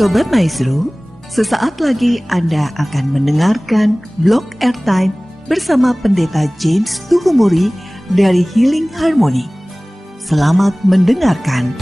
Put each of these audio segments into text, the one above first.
Sobat Maestro, sesaat lagi Anda akan mendengarkan Blog Airtime bersama Pendeta James Tuhumuri dari Healing Harmony. Selamat mendengarkan.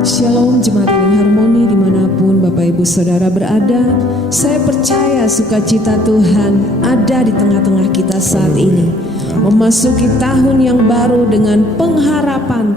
Shalom Jemaat Healing Harmony dimanapun Bapak Ibu Saudara berada. Saya percaya sukacita Tuhan ada di tengah-tengah kita saat ini. Memasuki tahun yang baru dengan pengharapan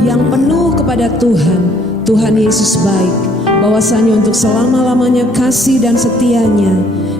yang penuh kepada Tuhan. Tuhan Yesus baik, bahwasanya untuk selama-lamanya kasih dan setianya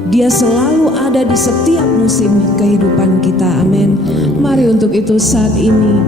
Dia selalu ada di setiap musim kehidupan kita. Amin. Mari untuk itu saat ini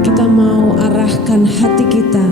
kita mau arahkan hati kita.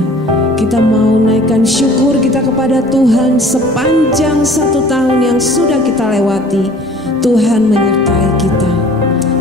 Kita mau naikkan syukur kita kepada Tuhan sepanjang 1 tahun yang sudah kita lewati. Tuhan menyertai kita.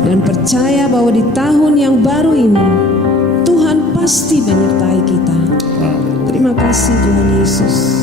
Dan percaya bahwa di tahun yang baru ini Tuhan pasti menyertai kita. Terima kasih Tuhan Yesus.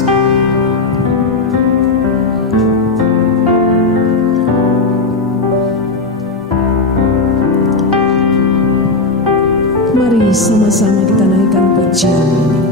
Mari sama-sama kita naikkan pujian ini.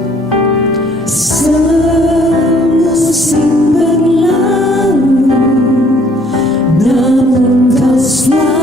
Semusim berlalu, namun Kau selalu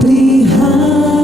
peliharaku.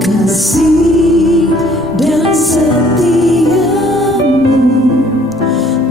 Kasih dan setiamu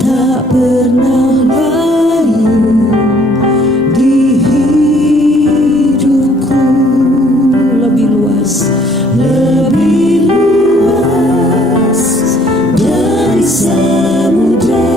tak pernah layu di hidupku. Lebih luas dari samudra.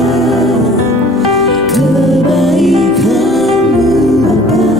Kebaikan-Mu Bapa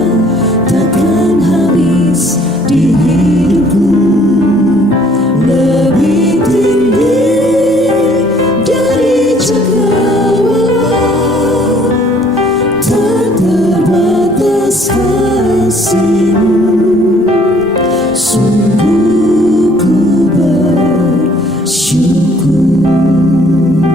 takkan habis di hidupku. Lebih tinggi dari cakrawala, tak terbatas kasih-Mu. Sungguh ku bersyukur.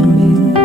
Amin.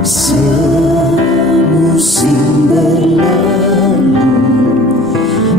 Semusim berlalu,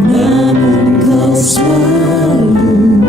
namun Kau selalu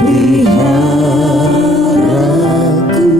peliharaku.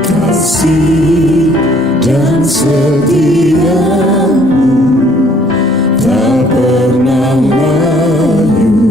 Kasih dan setiamu tak pernah layu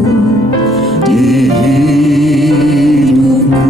di hidupku.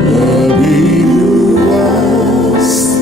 Lebih luas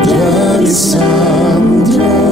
dari samudra.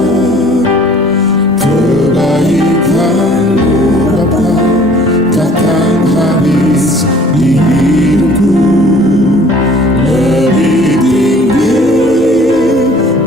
Kebaikan-Mu Bapa takkan habis di hidupku. Lebih tinggi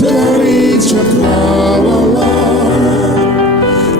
dari cakrawala,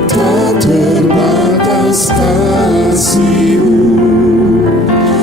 tak terbatas kasih-Mu.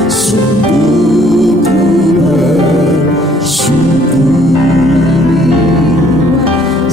Sungguh ku bersyukur.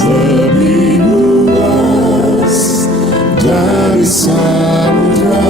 Lebih luas dari samudra.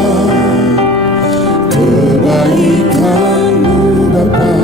Kebaikan-Mu Bapa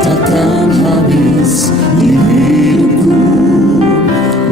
takkan habis di hidupku.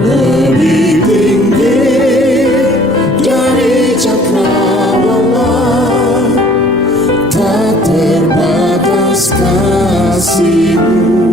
Lebih tinggi dari cakrawala, tak terbatas kasih-Mu.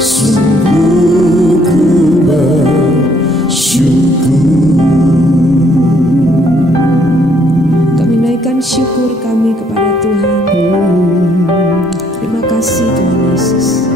Sungguh ku bersyukur. Kami naikkan syukur kami kepada Tuhan. Terima kasih Tuhan Yesus.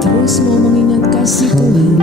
Terus mau mengingat kasih Tuhan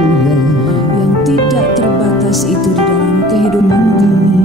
yang tidak terbatas itu di dalam kehidupan kami.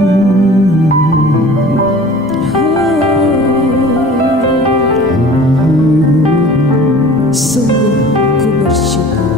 Sungguh ku bersyukur.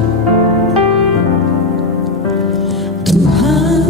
Tuhan,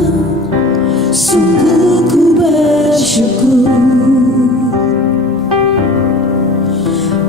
sungguh ku bersyukur.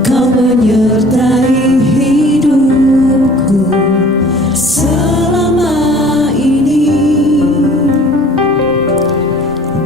Kau menyertai hidupku selama ini.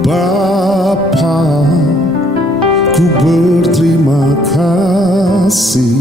Bapa Ku berterima kasih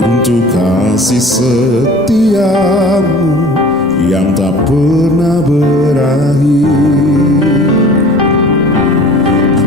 untuk kasih setiamu yang tak pernah berakhir.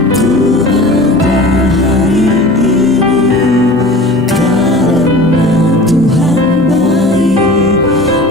Aku ada hari ini karena Tuhan baik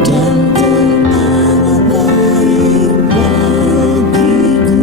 dan teramat baik bagiku.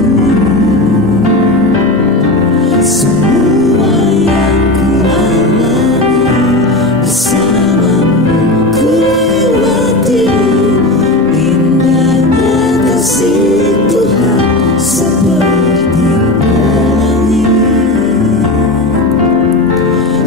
Semua yang ku alami bersamamu ku lewati, indahnya kasih Tuhan seperti pelangi.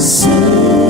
Sehabis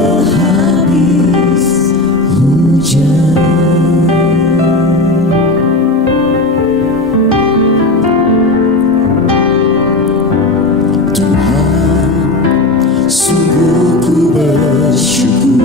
hujan, Tuhan, sungguh ku bersyukur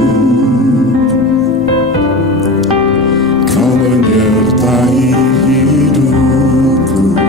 Kau menyertai hidupku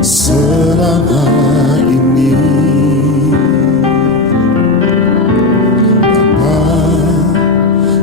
selama ini. Bapa,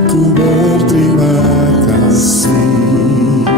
ku berterima kasih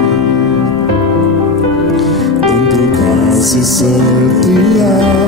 untuk kasih setiamu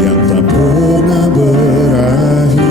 yang tak pernah berakhir.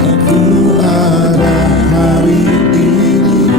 Aku ada hari ini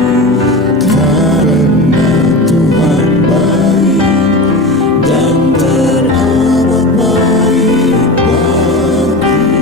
karena Tuhan baik dan teramat baik bagiku.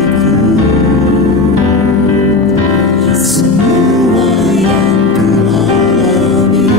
Semua yang ku alami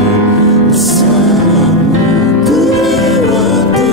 bersamamu ku lewati,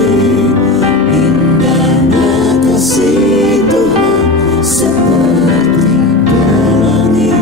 indahnya kasih Tuhan seperti pelangi.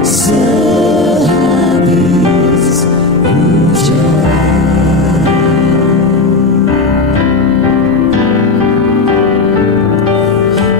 Sehabis hujan,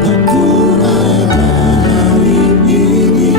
aku ada hari ini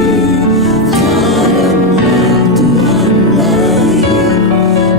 karena Tuhan baik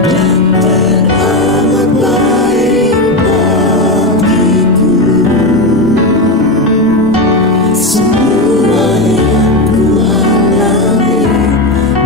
dan teramat baik bagiku. Semua yang ku alami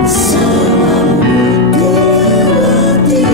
bersamamu ku lewati,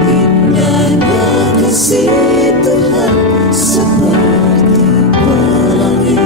indahnya kasih Tuhan seperti pelangi.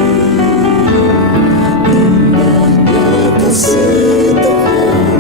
Indahnya kasih Tuhan,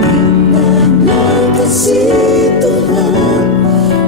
indahnya kasih Tuhan,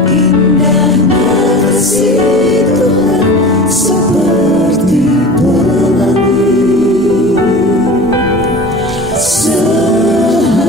indahnya kasih Tuhan seperti pelangi. Sehabis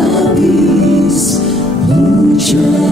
hujan.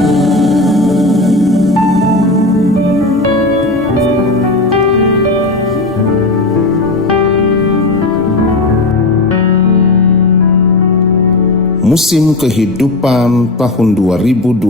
Musim kehidupan tahun 2025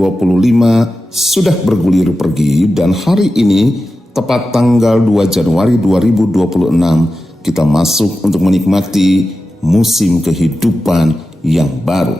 sudah bergulir pergi dan hari ini tepat tanggal 2 Januari 2026 kita masuk untuk menikmati musim kehidupan yang baru.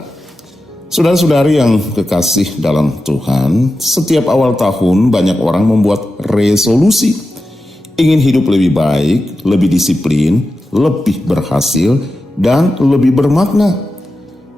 Saudara-saudari yang kekasih dalam Tuhan, setiap awal tahun banyak orang membuat resolusi. Ingin hidup lebih baik, lebih disiplin, lebih berhasil, dan lebih bermakna.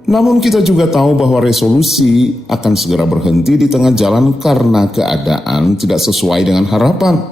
Namun kita juga tahu bahwa resolusi akan segera berhenti di tengah jalan karena keadaan tidak sesuai dengan harapan.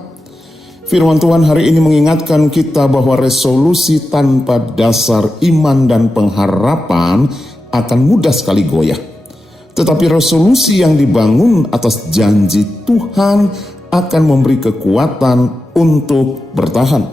Firman Tuhan hari ini mengingatkan kita bahwa resolusi tanpa dasar iman dan pengharapan akan mudah sekali goyah. Tetapi resolusi yang dibangun atas janji Tuhan akan memberi kekuatan untuk bertahan.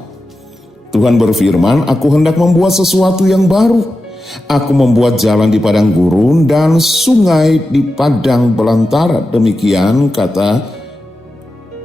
Tuhan berfirman, "Aku hendak membuat sesuatu yang baru. Aku membuat jalan di padang gurun dan sungai di padang belantara." Demikian kata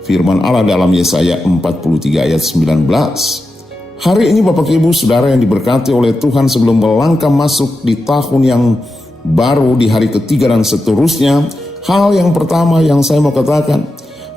firman Allah dalam Yesaya 43 ayat 19. Hari ini Bapak Ibu Saudara yang diberkati oleh Tuhan, sebelum melangkah masuk di tahun yang baru, di hari ketiga dan seterusnya, hal yang pertama yang saya mau katakan,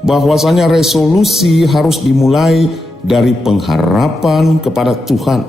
bahwasanya resolusi harus dimulai dari pengharapan kepada Tuhan.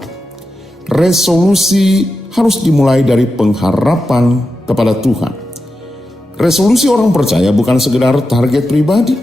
Resolusi harus dimulai dari pengharapan kepada Tuhan. Resolusi orang percaya bukan sekedar target pribadi,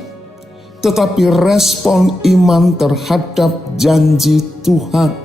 tetapi respon iman terhadap janji Tuhan.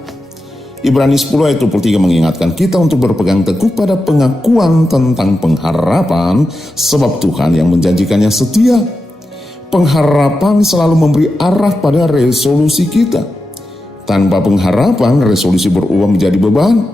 Ibrani 10 ayat 23 mengingatkan kita untuk berpegang teguh pada pengakuan tentang pengharapan, sebab Tuhan yang menjanjikannya setia. Pengharapan selalu memberi arah pada resolusi kita. Tanpa pengharapan, resolusi berubah menjadi beban.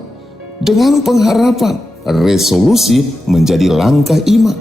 Dengan pengharapan, resolusi menjadi langkah iman.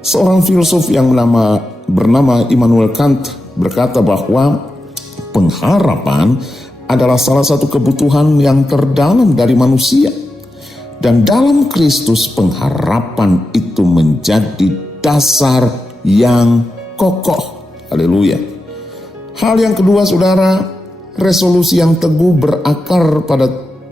Seorang filsuf yang bernama Immanuel Kant berkata bahwa pengharapan adalah salah satu kebutuhan yang terdalam dari manusia. Dan dalam Kristus pengharapan itu menjadi dasar yang kokoh. Haleluya. Hal yang kedua, saudara, resolusi yang teguh berakar pada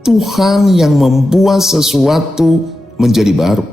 Tuhan yang membuat sesuatu menjadi baru.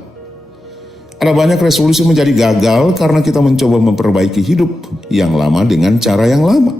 Ada banyak resolusi menjadi gagal karena kita mencoba memperbaiki hidup yang lama dengan cara yang lama.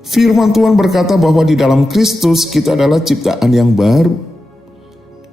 Firman Tuhan berkata bahwa di dalam Kristus kita adalah ciptaan yang baru.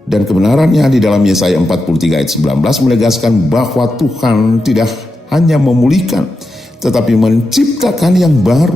Dan kebenarannya di dalam Yesaya 43 ayat 19 menegaskan bahwa Tuhan tidak hanya memulihkan, tetapi menciptakan yang baru.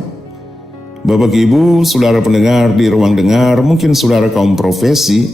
Bapak Ibu, saudara pendengar di ruang dengar, mungkin saudara kaum profesi,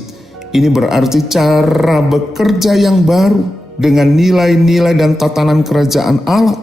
ini berarti cara bekerja yang baru dengan nilai-nilai dan tatanan kerajaan Allah.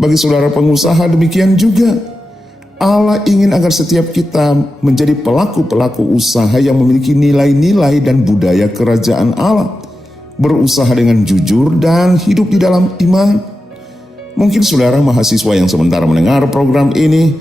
Bagi saudara pengusaha demikian juga. Allah ingin agar setiap kita menjadi pelaku-pelaku usaha yang memiliki nilai-nilai dan budaya kerajaan Allah. Berusaha dengan jujur dan hidup di dalam iman. Mungkin saudara mahasiswa yang sementara mendengar program ini,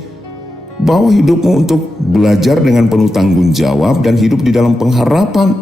bawa hidupmu untuk belajar dengan penuh tanggung jawab dan hidup di dalam pengharapan.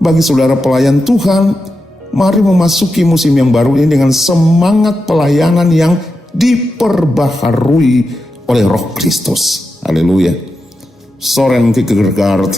Bagi saudara pelayan Tuhan, mari memasuki musim yang baru ini dengan semangat pelayanan yang diperbaharui oleh Roh Kristus. Haleluya. Soren Kierkegaard,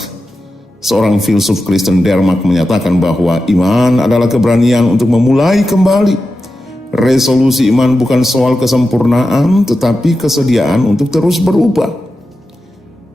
seorang filsuf Kristen Denmark, menyatakan bahwa iman adalah keberanian untuk memulai kembali. Resolusi iman bukan soal kesempurnaan, tetapi kesediaan untuk terus berubah.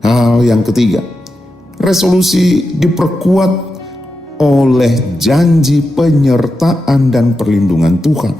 Hal yang ketiga, resolusi diperkuat oleh janji penyertaan dan perlindungan Tuhan.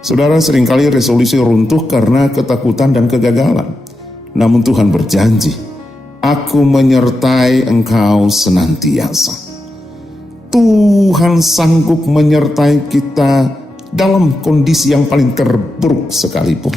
Saudara, seringkali resolusi runtuh karena ketakutan dan kegagalan. Namun Tuhan berjanji, Aku menyertai engkau senantiasa. Tuhan sanggup menyertai kita dalam kondisi yang paling terburuk sekalipun.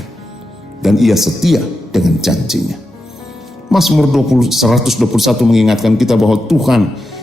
Dan Ia setia dengan janjinya. Mazmur 121 mengingatkan kita bahwa Tuhan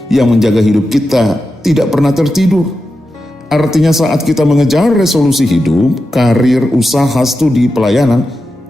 yang menjaga hidup kita tidak pernah tertidur. Artinya saat kita mengejar resolusi hidup, karir, usaha, studi, pelayanan,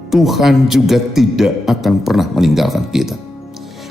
Tuhan juga tidak akan pernah meninggalkan kita.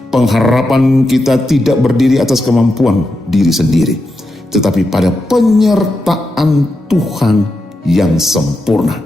Pengharapan kita tidak berdiri atas kemampuan diri sendiri, tetapi pada penyertaan Tuhan yang sempurna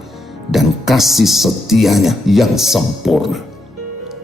dan kasih setianya yang sempurna.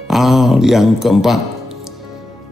Hal yang keempat,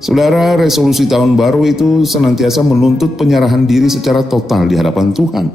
saudara, resolusi tahun baru itu senantiasa menuntut penyerahan diri secara total di hadapan Tuhan.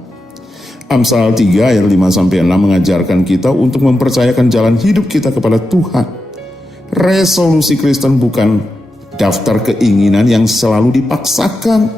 Amsal 3 ayat 5-6 mengajarkan kita untuk mempercayakan jalan hidup kita kepada Tuhan. Resolusi Kristen bukan daftar keinginan yang selalu dipaksakan,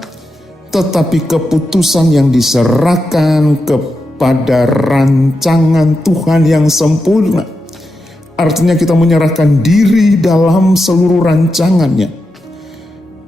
tetapi keputusan yang diserahkan kepada rancangan Tuhan yang sempurna. Artinya kita menyerahkan diri dalam seluruh rancangannya.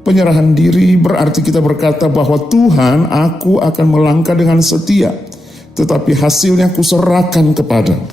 Penyerahan diri berarti kita berkata bahwa Tuhan, aku akan melangkah dengan setia, tetapi hasilnya kuserahkan kepadamu.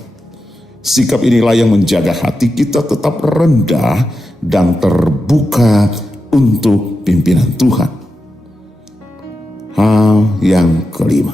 Sikap inilah yang menjaga hati kita tetap rendah dan terbuka untuk pimpinan Tuhan. Hal yang kelima,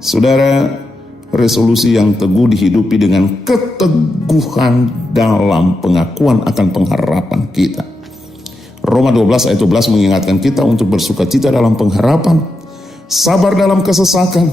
saudara, resolusi yang teguh dihidupi dengan keteguhan dalam pengakuan akan pengharapan kita. Roma 12 ayat 12 mengingatkan kita untuk bersukacita dalam pengharapan, sabar dalam kesesakan,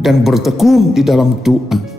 dan bertekun di dalam doa.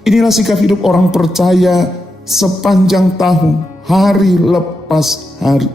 Inilah sikap hidup orang percaya sepanjang tahun, hari lepas hari.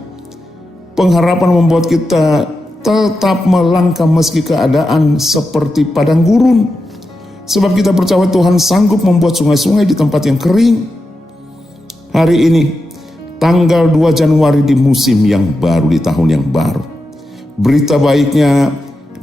Pengharapan membuat kita tetap melangkah meski keadaan seperti padang gurun. Sebab kita percaya Tuhan sanggup membuat sungai-sungai di tempat yang kering. Hari ini, tanggal 2 Januari di musim yang baru, di tahun yang baru. Berita baiknya,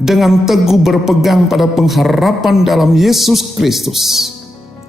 dengan teguh berpegang pada pengharapan dalam Yesus Kristus,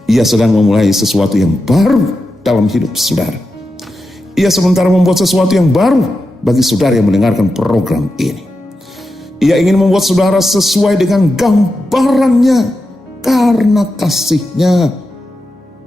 ia sedang memulai sesuatu yang baru dalam hidup saudara. Ia sementara membuat sesuatu yang baru bagi saudara yang mendengarkan program ini. Ia ingin membuat saudara sesuai dengan gambarannya karena kasih-Nya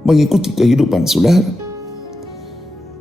mengikuti kehidupan saudara.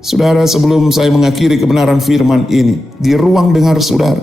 Saudara, sebelum saya mengakhiri kebenaran firman ini di ruang dengar saudara,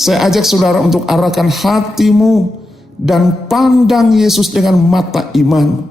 saya ajak saudara untuk arahkan hatimu dan pandang Yesus dengan mata iman.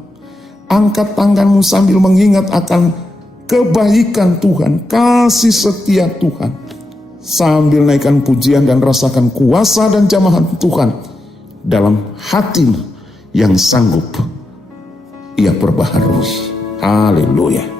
Angkat tanganmu sambil mengingat akan kebaikan Tuhan, kasih setia Tuhan. Sambil naikkan pujian dan rasakan kuasa dan jamahan Tuhan dalam hatimu yang sanggup Ia perbaharui. Haleluya.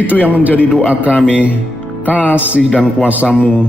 Itu yang menjadi doa kami, kasih dan kuasa-Mu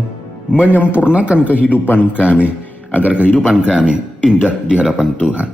menyempurnakan kehidupan kami, agar kehidupan kami indah di hadapan Tuhan.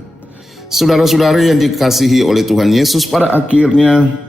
Saudara-saudari yang dikasihi oleh Tuhan Yesus, pada akhirnya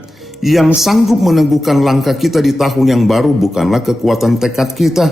yang sanggup meneguhkan langkah kita di tahun yang baru bukanlah kekuatan tekad kita,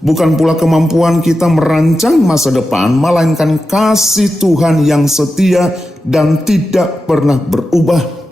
bukan pula kemampuan kita merancang masa depan, melainkan kasih Tuhan yang setia dan tidak pernah berubah.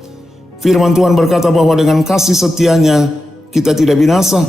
Firman Tuhan berkata bahwa dengan kasih setianya kita tidak binasa,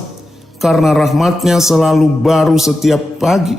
karena rahmat-Nya selalu baru setiap pagi.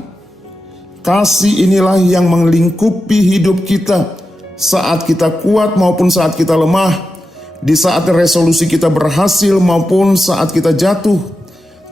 Kasih inilah yang melingkupi hidup kita saat kita kuat maupun saat kita lemah, di saat resolusi kita berhasil maupun saat kita jatuh.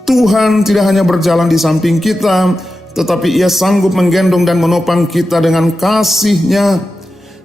Tuhan tidak hanya berjalan di samping kita, tetapi Ia sanggup menggendong dan menopang kita dengan kasih-Nya.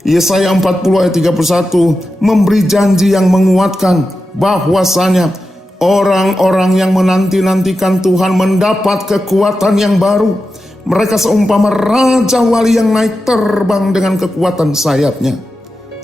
Yesaya 40 ayat 31 memberi janji yang menguatkan bahwasanya orang-orang yang menanti-nantikan Tuhan mendapat kekuatan yang baru. Mereka seumpama Raja Wali yang naik terbang dengan kekuatan sayapnya.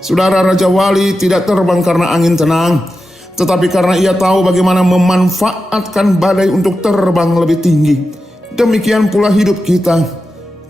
Saudara, Raja Wali tidak terbang karena angin tenang, tetapi karena ia tahu bagaimana memanfaatkan badai untuk terbang lebih tinggi. Demikian pula hidup kita.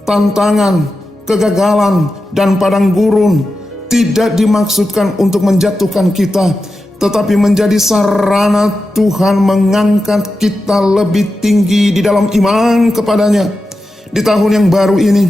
Tantangan, kegagalan, dan padang gurun tidak dimaksudkan untuk menjatuhkan kita, tetapi menjadi sarana Tuhan mengangkat kita lebih tinggi di dalam iman kepadanya. Di tahun yang baru ini,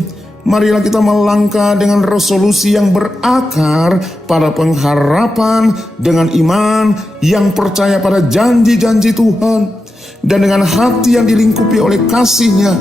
marilah kita melangkah dengan resolusi yang berakar pada pengharapan, dengan iman yang percaya pada janji-janji Tuhan, dan dengan hati yang dilingkupi oleh kasih-Nya.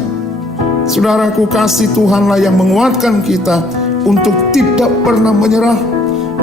Saudaraku, kasih Tuhanlah yang menguatkan kita untuk tidak pernah menyerah,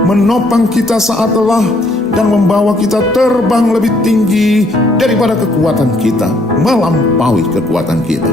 menopang kita saat lelah, dan membawa kita terbang lebih tinggi daripada kekuatan kita, melampaui kekuatan kita.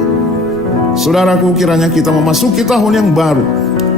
Saudaraku, kiranya kita memasuki tahun yang baru,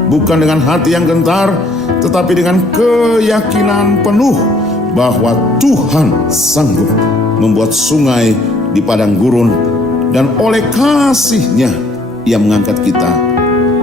bukan dengan hati yang gentar, tetapi dengan keyakinan penuh bahwa Tuhan sanggup membuat sungai di padang gurun, dan oleh kasih-Nya Ia mengangkat kita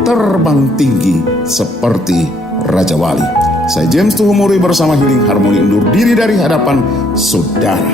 terbang tinggi seperti Raja Wali. Saya James Tuhumuri bersama Healing Harmony undur diri dari hadapan saudara.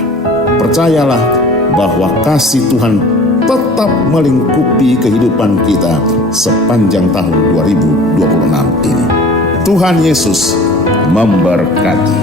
Percayalah bahwa kasih Tuhan tetap melingkupi kehidupan kita sepanjang tahun 2026 ini. Tuhan Yesus memberkati.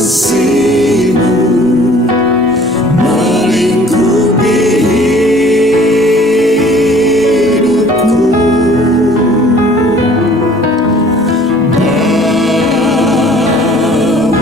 Kasih-Mu melingkupi hidupku,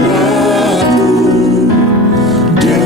bawaku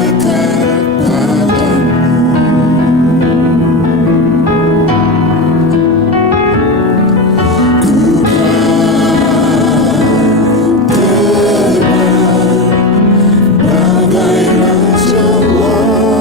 dekat padamu. Ku bagai Raja Rohmu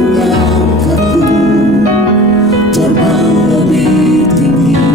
mengangkatku terbang lebih tinggi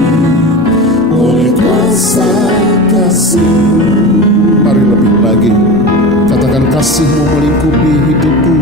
oleh kuasa kasih. Mari lebih lagi katakan, kasih-Mu melingkupi hidupku.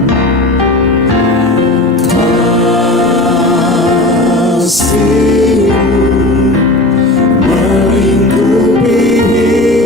Kasih-Mu melingkupi hidupku,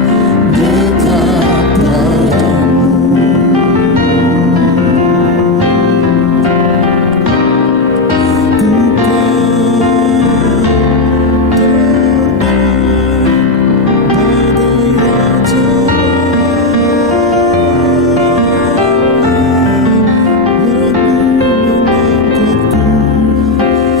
bawaku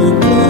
dekat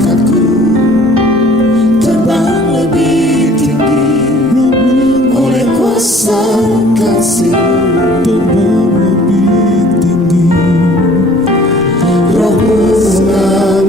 padamu.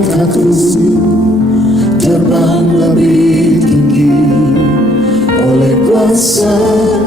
Terbang lebih tinggi oleh kuasa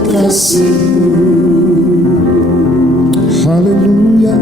kasih-Mu. Haleluya.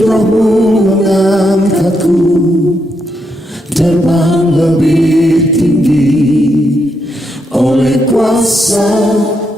Rohmu mengangkatku terbang lebih tinggi oleh kuasa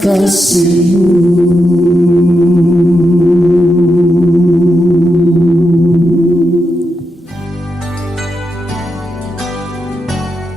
kasih-Mu.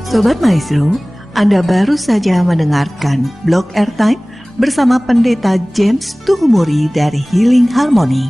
Sobat Maestro, Anda baru saja mendengarkan Blog Airtime bersama Pendeta James Tuhumuri dari Healing Harmony.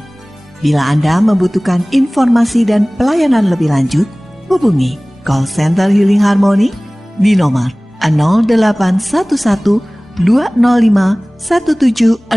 Bila Anda membutuhkan informasi dan pelayanan lebih lanjut, hubungi call center Healing Harmony di nomor 0811 205 1705.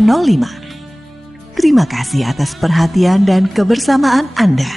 Terima kasih atas perhatian dan kebersamaan Anda.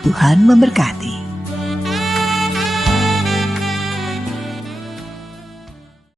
Tuhan memberkati.